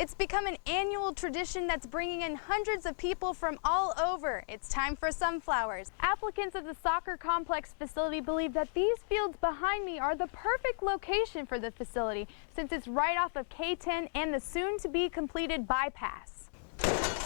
It's become an annual tradition that's bringing in hundreds of people from all over. It's time for sunflowers. Applicants of the soccer complex facility believe that these fields behind me are the perfect location for the facility since it's right off of K10 and the soon-to-be completed bypass.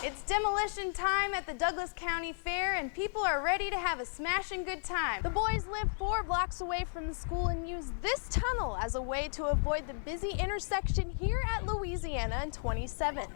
It's demolition time at the Douglas County Fair, and people are ready to have a smashing good time. The boys live 4 blocks away from the school and use this tunnel as a way to avoid the busy intersection here at Louisiana and 27th.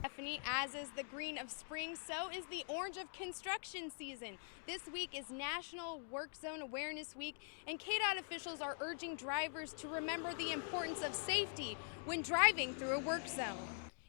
Stephanie, as is the green of spring, so is the orange of construction season. This week is National Work Zone Awareness Week, and KDOT officials are urging drivers to remember the importance of safety when driving through a work zone.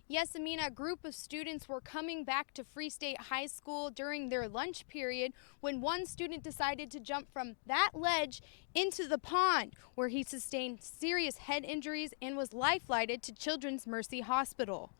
Yes, Amina, a group of students were coming back to Free State High School during their lunch period when one student decided to jump from that ledge into the pond, where he sustained serious head injuries and was life-flighted to Children's Mercy Hospital.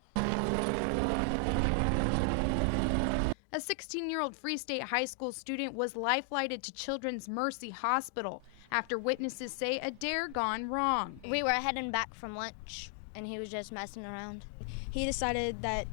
A 16-year-old Free State High School student was life-flighted to Children's Mercy Hospital after witnesses say a dare gone wrong. We were heading back from lunch, and he was just messing around. He decided that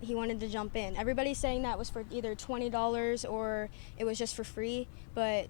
he wanted to jump in. Everybody's saying that was for either $20 or it was just for free, but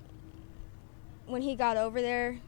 when he got over there,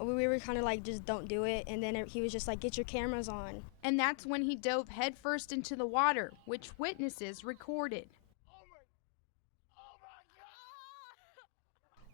we were kind of like, just don't do it, and then he was just like, get your cameras on. And that's when he dove headfirst into the water, which witnesses recorded.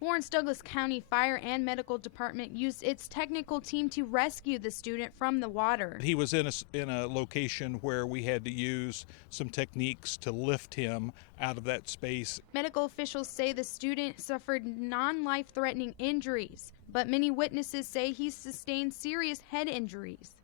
Lawrence Douglas County Fire and Medical Department used its technical team to rescue the student from the water. He was in a location where we had to use some techniques to lift him out of that space. Medical officials say the student suffered non-life-threatening injuries, but many witnesses say he sustained serious head injuries.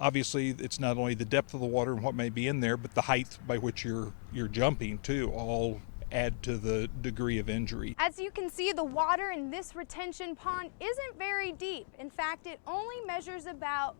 Obviously, it's not only the depth of the water and what may be in there, but the height by which you're jumping too, all add to the degree of injury. As you can see, the water in this retention pond isn't very deep. In fact, it only measures about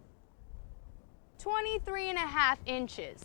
23.5 inches.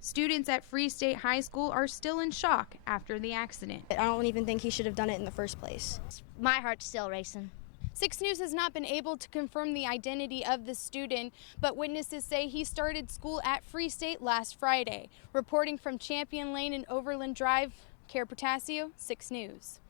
Students at Free State High School are still in shock after the accident. I don't even think he should have done it in the first place. My heart's still racing. 6 News has not been able to confirm the identity of the student, but witnesses say he started school at Free State last Friday. Reporting from Champion Lane and Overland Drive, Kara Potasio, 6 News.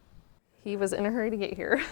He was in a hurry to get here.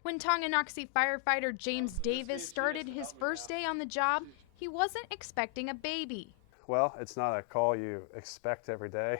When Tonganoxie firefighter James Davis started his first day on the job, he wasn't expecting a baby. Well, it's not a call you expect every day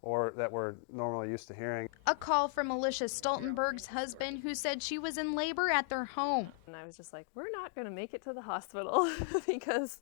or that we're normally used to hearing. A call from Alicia Stoltenberg's husband, who said she was in labor at their home. And I was just like, we're not going to make it to the hospital because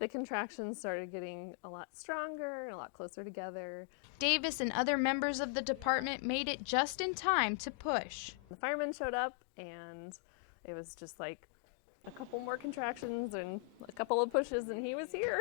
the contractions started getting a lot stronger and a lot closer together. Davis and other members of the department made it just in time to push. The firemen showed up, and it was just like a couple more contractions and a couple of pushes, and he was here.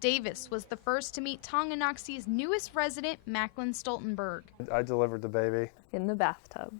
Davis was the first to meet Tonganoxie's newest resident, Macklin Stoltenberg. I delivered the baby. In the bathtub.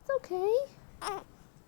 It's okay.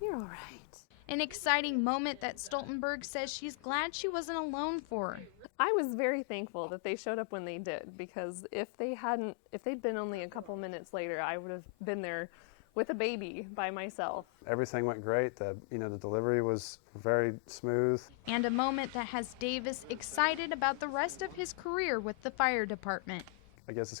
You're all right. An exciting moment that Stoltenberg says she's glad she wasn't alone for. I was very thankful that they showed up when they did, because if they'd been only a couple minutes later, I would have been there with a baby by myself. Everything went great. The delivery was very smooth. And a moment that has Davis excited about the rest of his career with the fire department. I guess it's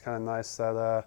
kind of nice that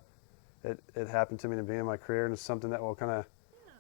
it happened to me to be in my career, and it's something that will kind of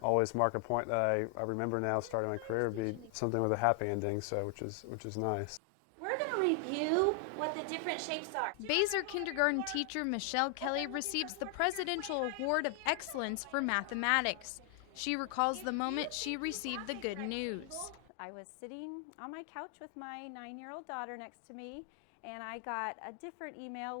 always mark a point that I remember now starting my career, be something with a happy ending, so which is nice. We're going to review what the different shapes are. Baser kindergarten teacher Michelle Kelly receives the Presidential Award of Excellence for Mathematics. She recalls the moment she received the good news. I was sitting on my couch with my 9-year-old daughter next to me, and I got a different email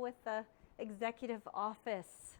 with the executive office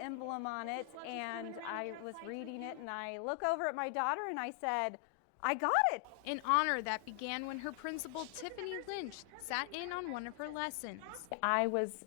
emblem on it, and I was reading it, and I look over at my daughter and I said, I got it. An honor that began when her principal, Tiffany Lynch, sat in on one of her lessons. I was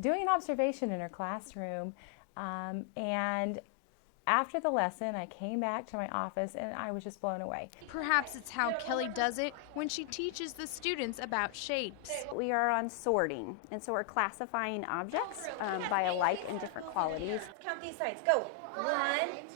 doing an observation in her classroom, and after the lesson, I came back to my office and I was just blown away. Perhaps it's how Kelly does it when she teaches the students about shapes. We are on sorting, and so we're classifying objects by alike and different qualities. Count these sides. Go. 1,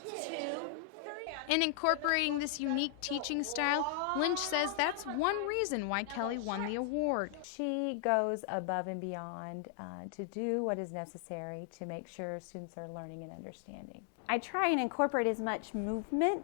2, 3. In incorporating this unique teaching style, Lynch says that's one reason why Kelly won the award. She goes above and beyond to do what is necessary to make sure students are learning and understanding. I try and incorporate as much movement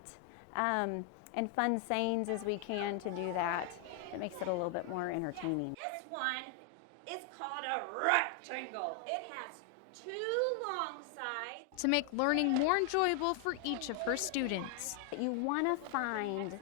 and fun sayings as we can to do that. It makes it a little bit more entertaining. This one is called a rectangle. It has 2 long sides. To make learning more enjoyable for each of her students. You want to find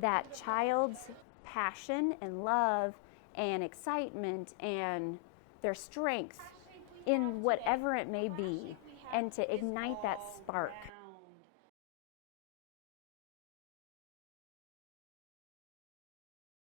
that child's passion and love and excitement and their strength in whatever it may be, and to ignite that spark.